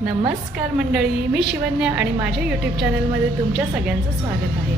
नमस्कार मंडळी, मी शिवन्या आणि माझ्या यूट्यूब चॅनलमध्ये तुमच्या सगळ्यांचं स्वागत आहे।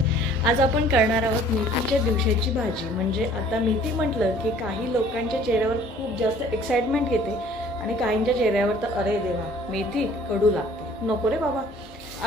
आज आपण करणार आहोत मेथीच्या दिवसाची भाजी। म्हणजे आता मेथी म्हटलं की काही लोकांच्या चेहऱ्यावर खूप जास्त एक्साइटमेंट येते आणि काहींच्या चेहऱ्यावर तर अरे देवा मेथी कडू लागते, नको रे बाबा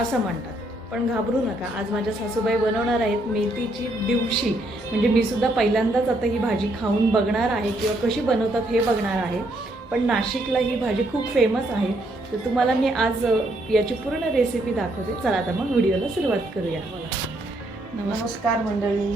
असं म्हणतात। पण घाबरू नका, आज माझ्या सासूबाई बनवणार आहेत मेथीची दिवशी। म्हणजे मी सुद्धा पहिल्यांदाच आता ही भाजी खाऊन बघणार आहे किंवा कशी बनवतात हे बघणार आहे। पण नाशिकला ही भाजी खूप फेमस आहे, तर तुम्हाला मी आज याची पूर्ण रेसिपी दाखवते। चला तर मग व्हिडिओला सुरुवात करूया। नमस्कार मंडळी,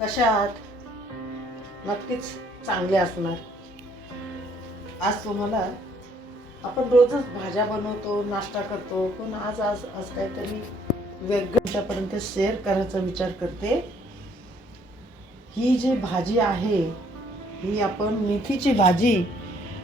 कशा आहात? नक्कीच चांगले असणार। आज तुम्हाला आपण रोजच भाज्या बनवतो, नाश्ता करतो, पण आज आज आज काहीतरी वेगळ्यापर्यंत शेअर करायचा विचार करते। ही जी भाजी आहे ही आपण मेथीची भाजी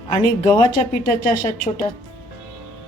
आणि गव्हाच्या पिठाच्या अशा छोट्या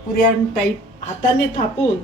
पुऱ्या टाईप हाताने थापून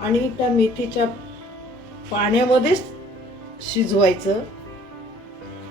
आणि त्या मेथीच्या पाण्यामध्येच शिजवायचं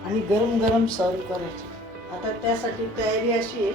आणि गरम गरम सर्व करायचं। आता त्यासाठी तयारी अशी आहे,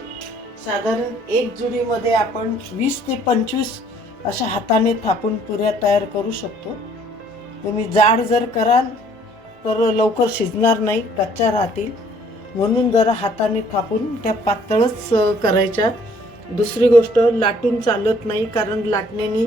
साधारण एक जुडीमध्ये आपण 20 ते 25 अशा हाताने थापून पुऱ्या तयार करू शकतो। तुम्ही जाड जर कराल तर लवकर शिजणार नाही, कच्च्या राहतील, म्हणून जरा हाताने थापून त्या पातळच करायच्या। दुसरी गोष्ट, लाटून चालत नाही, कारण लाटण्याने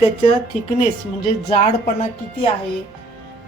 त्याचा थिकनेस म्हणजे जाडपणा किती आहे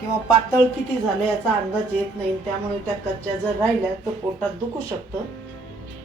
किंवा पातळ किती झाले याचा अंदाज येत नाही, त्यामुळे त्या कच्च्या जर राहिल्या तर पोटात दुखू शकतं।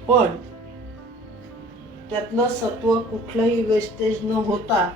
पण त्यातलं सत्व कुठलंही वेस्टेज न होता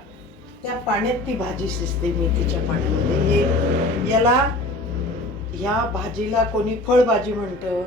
त्या पाण्यात ती भाजी शिजते, मेथीच्या पाण्यामध्ये। या भाजीला कोणी फळभाजी म्हणतं,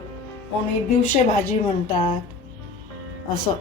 कोणी दिवशे भाजी म्हणतात, असं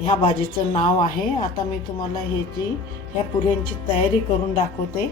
ह्या भाजीचं नाव आहे। आता मी तुम्हाला ह्या पुऱ्यांची तयारी करून दाखवते।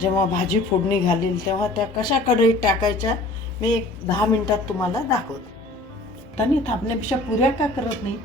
जेव्हा भाजी फोडणी घालील तेव्हा त्या कशा कढईत टाकायच्या मी एक 10 मिनिटात तुम्हाला दाखवते। त्यांनी थापण्यापेक्षा पुऱ्या का करत नाही,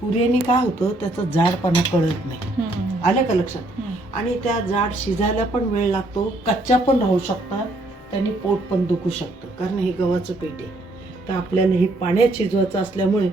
पुऱ्याने काय होतं त्याचं जाडपणा कळत नाही, आलं का लक्षात? आणि त्या जाड शिजायला पण वेळ लागतो, कच्च्या पण राहू शकतात, त्यांनी पोट पण दुखू शकतं, कारण हे गव्हाचं पीठ आहे। तर आपल्याला हे पाण्यात शिजवायचं असल्यामुळे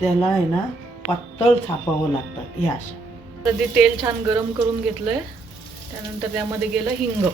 त्याला आहे ना पातळ थापावं लागतात या अशा। तर ते तेल छान गरम करून घेतलंय, त्यानंतर त्यामध्ये गेलं हिंग,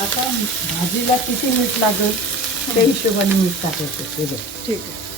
आता भाजीला किती मीठ लागेल त्या हिशोबाने मीठ टाकायचं। ठीक आहे।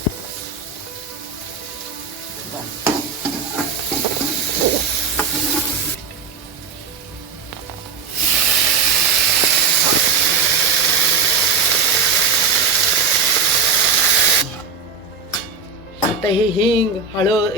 आता हे हिंग, हळद,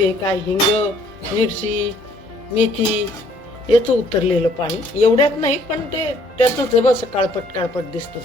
हिंग, मिरची, मेथी याचं उतरलेलं पाणी, एवढ्यात नाही पण ते त्याच बस काळपट काळपट दिसतं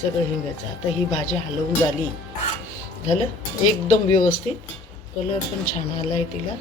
सगळं हिंगाचं। आता ही भाजी हलवून झालं एकदम व्यवस्थित, कलर पण छान आलाय तिला,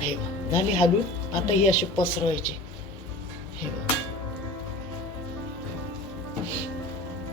हे झाली हलवून। आता ही अशी पसरवायची, हे बघ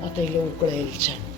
आता हिला उकळेल छान,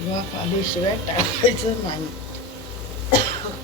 वाफ आल्याशिवाय टाकायचं नाही।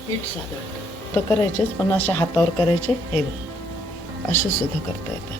पीठ साधारण तर करायचेच, पण अशा हातावर करायचे, हे बघ असं सुद्धा करता येतात।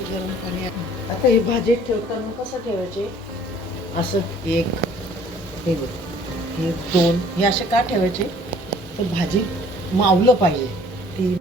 गरम पाणी आता ही भाजी ठेवताना कसं ठेवायचे, असं एक, हे बघ हे 2, हे असे का ठेवायचे तर भाजी मावलं पाहिजे। ती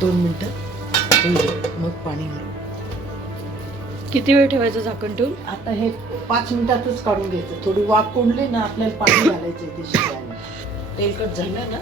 दोन मिनिटं मग पाणी घालू। किती वेळ ठेवायचं झाकण ठेवून? आता हे 5 मिनिटातच काढून घ्यायचं। थोडी वाफ कोंडली ना आपल्याला पाणी घालायचं ते शिजायला। तेलकट झालं ना,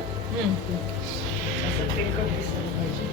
असं तेलकट दिसायला पाहिजे।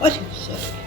अरे सॉरी,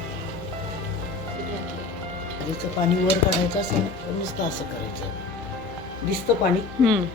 भाजीचं पाणी वर काढायचं असं ना, तर नुसतं असं करायचं. दिसतं पाणी, हां,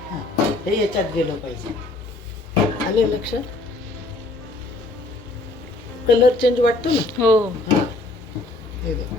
हे याच्यात गेलं पाहिजे. आले लक्षात? कलर चेंज वाटतो ना. हो. हां, हे बघ.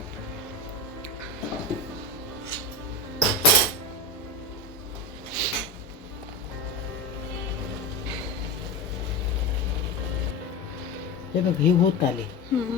हे बघ, हे होत आले.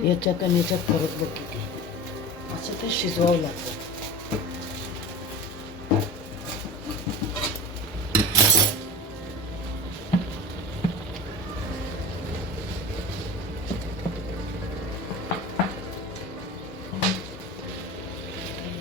याच्यात आणि याच्यात फरक बघ किती. असं ते शिजवावं लागतं.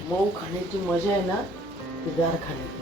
मऊ खाण्याची मजा आहे ना, ती गार खाण्याची.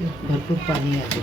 भरपूर पाणी आहे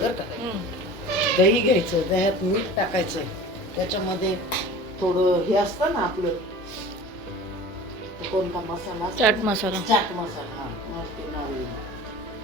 बरं का. दही घ्यायचं, दह्यात मीठ टाकायचं, त्याच्यामध्ये थोडं हे असतं ना आपलं कोणता मसाला असतो? चाट मसाला. चाट मसाला, हा, मस्त नारळी.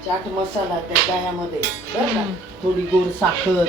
चाट मसाला त्या दह्यामध्ये बरं का, थोडी गोड साखर,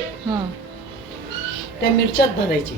त्या मिरच्यात भरायची.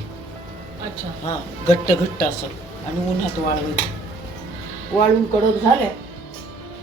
अच्छा. हा, घट्ट घट्ट असं, आणि उन्हात वाळवायचं. वाळून कडक झाल्या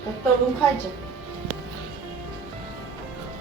तर तळून खायचं.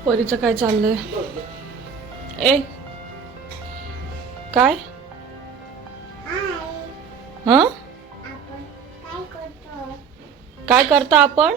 परीचं काय चाललंय? ए काय? हा, काय करता आपण?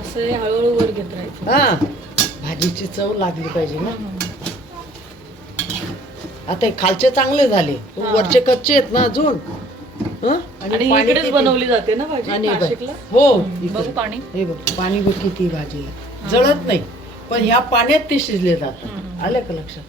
असं हे हळूहळू वर घेत राहायचं. हा, भाजीची चव लागली पाहिजे ना. आता हे खालचे चांगले झाले, वरचे कच्चे आहेत ना अजून. हं? आणि पाणी इकडेच किती- बनवली जाते ना भाजी आणि बघ, नाशिकला. हो, बघू इकडे. पाणी. हे बघ, पाणी बघ किती भाजीला. जळत नाही, पण ह्या पाण्यात ते शिजले जातात. आलं का लक्षात?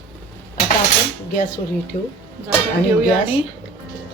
आता आपण गॅसवर हे ठेवू, झाकण आणि ठेवूया गॅस आणि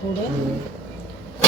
थोडं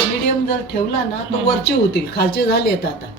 मीडियम जर ठेवला ना, तर वरचे होतील, खालचे झालेत आता.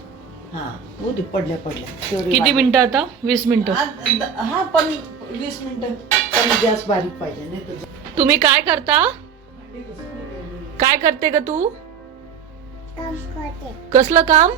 हा, होऊ दे, पडल्या तेवढी किती वाट. मिनिटं आता? 20 मिनिटं. हा, पण 20 मिनिटं. पण गॅस बारीक पाहिजे, नाही तर तुम्ही काय करता? काय करते का तू? कसलं काम?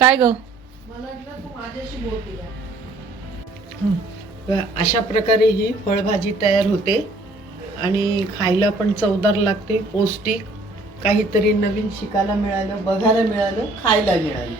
काय ग? मला वाटलं तू माझ्याशी बोलते का? अशा प्रकारे ही फळभाजी तयार होते आणि खायला पण चवदार लागते, पौष्टिक. काहीतरी नवीन शिकायला मिळालं, बघायला मिळालं, खायला मिळालं.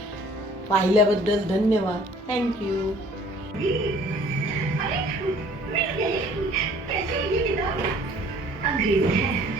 पाहिल्याबद्दल धन्यवाद. थँक्यू. अंग्रेजी है